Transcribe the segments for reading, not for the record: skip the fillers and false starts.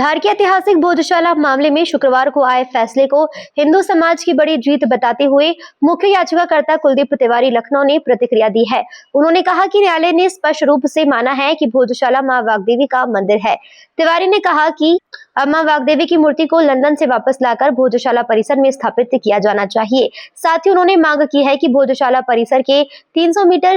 धार के ऐतिहासिक भोजशाला मामले में शुक्रवार को आए फैसले को हिंदू समाज की बड़ी जीत बताते हुए मुख्य याचिकाकर्ता कुलदीप तिवारी लखनऊ ने प्रतिक्रिया दी है। उन्होंने कहा कि न्यायालय ने स्पष्ट रूप से माना है कि भोजशाला मां वाग्देवी का मंदिर है। तिवारी ने कहा कि अब मां वाग्देवी की मूर्ति को लंदन से वापस लाकर भोजशाला परिसर में स्थापित किया जाना चाहिए। साथ ही उन्होंने मांग की है कि भोजशाला परिसर के 300 मीटर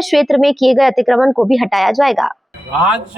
क्षेत्र में किए गए अतिक्रमण को भी हटाया जाएगा। आज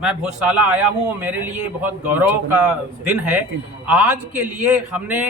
मैं भोजशाला आया हूँ, मेरे लिए बहुत गौरव का दिन है। आज के लिए हमने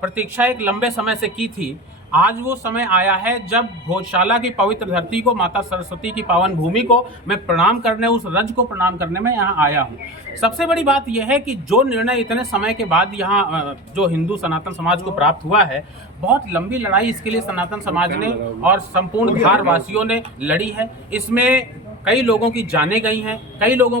प्रतीक्षा एक लंबे समय से की थी। आज वो समय आया है जब भोजशाला की पवित्र धरती को, माता सरस्वती की पावन भूमि को मैं प्रणाम करने, उस रज को प्रणाम करने में यहाँ आया हूँ। सबसे बड़ी बात यह है कि जो निर्णय इतने समय के बाद यहाँ जो हिंदू सनातन समाज को प्राप्त हुआ है, बहुत लंबी लड़ाई इसके लिए सनातन समाज ने और संपूर्ण धार वासियों ने लड़ी है। इसमें कई लोगों की जानें गई हैं, कई लोगों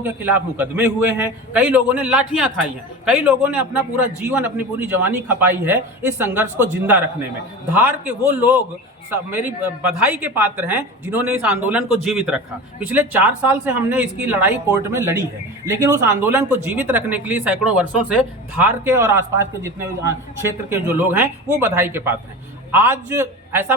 के खिलाफ मुकदमे हुए हैं, कई लोगों ने लाठियां खाई हैं, कई लोगों ने अपना पूरा जीवन, अपनी पूरी जवानी खपाई है इस संघर्ष को जिंदा रखने में। धार के वो लोग सब मेरी बधाई के पात्र हैं जिन्होंने इस आंदोलन को जीवित रखा। पिछले 4 साल से हमने इसकी लड़ाई कोर्ट में लड़ी है, लेकिन उस आंदोलन को जीवित रखने के लिए सैकड़ों वर्षों से धार के और आसपास के जितने क्षेत्र के जो लोग हैं वो बधाई के पात्र हैं। आज ऐसा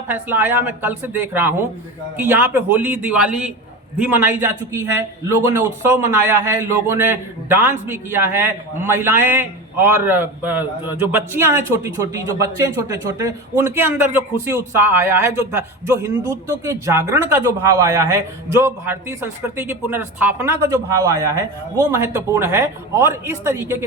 फैसला आया, मैं कल से देख रहा हूँ कि यहाँ पे होली, दिवाली भी मनाई जा चुकी है, लोगों ने उत्सव मनाया है, लोगों ने डांस भी किया है। महिलाएं और जो बच्चियां हैं, छोटी छोटी जो बच्चे हैं छोटे छोटे, उनके अंदर जो खुशी उत्साह आया है, जो हिंदुत्व के जागरण का जो भाव आया है, जो भारतीय संस्कृति की पुनर्स्थापना का जो भाव आया है, वो महत्वपूर्ण है। और इस तरीके के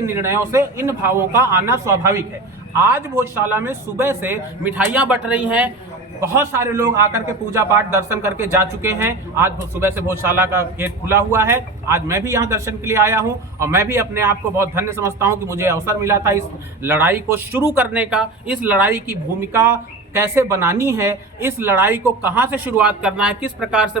निर्णयों से इन भावों का आना स्वाभाविक है। आज भोजशाला में सुबह से मिठाइयाँ बंट रही हैं, बहुत सारे लोग आकर के पूजा पाठ दर्शन करके जा चुके हैं। आज सुबह से भोजशाला का गेट खुला हुआ है। आज मैं भी यहाँ दर्शन के लिए आया हूँ और मैं भी अपने आप को बहुत धन्य समझता हूँ कि मुझे अवसर मिला था इस लड़ाई को शुरू करने का, इस लड़ाई की भूमिका कैसे बनानी है, इस लड़ाई को कहां से शुरुआत करना है, किस प्रकार से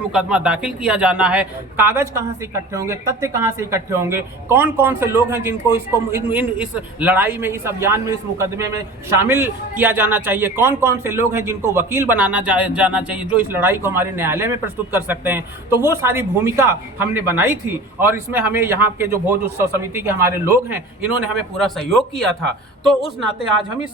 मुकदमा दाखिल किया जाना है, कागज कहां से इकट्ठे होंगे, तथ्य कहां से इकट्ठे होंगे, कौन कौन से लोग हैं जिनको इस लड़ाई में, इस अभियान में, इस मुकदमे में शामिल किया जाना चाहिए, कौन कौन से लोग हैं जिनको वकील बनाना जाना चाहिए जो इस लड़ाई को हमारे न्यायालय में प्रस्तुत कर सकते हैं। तो वो सारी भूमिका हमने बनाई थी और इसमें हमें यहाँ के जो भोज उत्सव समिति के हमारे लोग हैं, इन्होंने हमें पूरा सहयोग किया था। तो उस नाते आज हम इस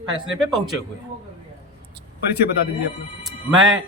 फैसले पे पहुंचे हुए हैं। परिचय बता दीजिए अपना। मैं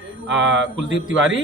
कुलदीप तिवारी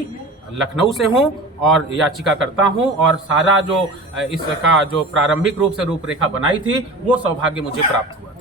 लखनऊ से हूं और याचिका करता हूं, और सारा जो इसका जो प्रारंभिक रूप से रूपरेखा बनाई थी वो सौभाग्य मुझे प्राप्त हुआ था।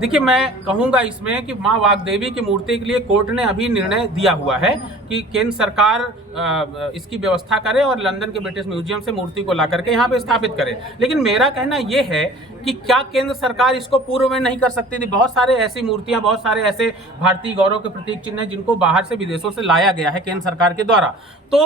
देखिए, मैं कहूंगा इसमें कि मां वाग्देवी की मूर्ति के लिए कोर्ट ने अभी निर्णय दिया हुआ है कि केंद्र सरकार इसकी व्यवस्था करे और लंदन के ब्रिटिश म्यूजियम से मूर्ति को ला करके यहाँ पे स्थापित करे। लेकिन मेरा कहना ये है कि क्या केंद्र सरकार इसको पूर्व में नहीं कर सकती थी? बहुत सारे ऐसी मूर्तियां, बहुत सारे ऐसे भारतीय गौरव के प्रतीक चिन्ह हैं जिनको बाहर से, विदेशों से लाया गया है केंद्र सरकार के द्वारा। तो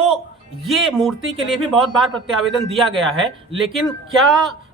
ये मूर्ति के लिए भी बहुत बार प्रत्यावेदन दिया गया है, लेकिन क्या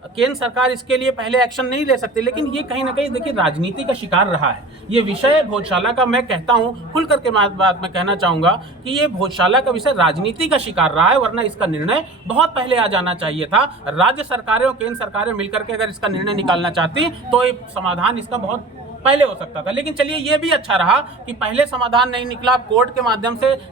केंद्र सरकार इसके लिए पहले एक्शन नहीं ले सकती? लेकिन ये कहीं ना कहीं देखिए राजनीति का शिकार रहा है ये विषय भोजशाला का। मैं कहता हूँ, खुल करके बात मैं कहना चाहूंगा कि ये भोजशाला का विषय राजनीति का शिकार रहा है, वरना इसका निर्णय बहुत पहले आ जाना चाहिए था। राज्य सरकारें और केंद्र सरकारें मिलकर के अगर इसका निर्णय निकालना चाहती तो ये समाधान इसका बहुत पहले हो सकता था। लेकिन चलिए, ये भी अच्छा रहा कि पहले समाधान नहीं निकला, कोर्ट के माध्यम से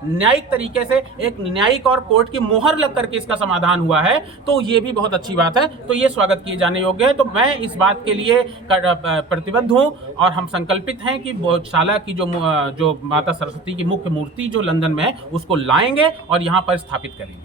न्यायिक तरीके से एक न्यायिक और कोर्ट की मोहर लग करके इसका समाधान हुआ है, तो ये भी बहुत अच्छी बात है। तो ये स्वागत किए जाने योग्य है। तो मैं इस बात के लिए प्रतिबद्ध हूँ और हम संकल्पित हैं कि भोजशाला की जो माता सरस्वती की मुख्य मूर्ति जो लंदन में है उसको लाएंगे और यहाँ पर स्थापित करेंगे।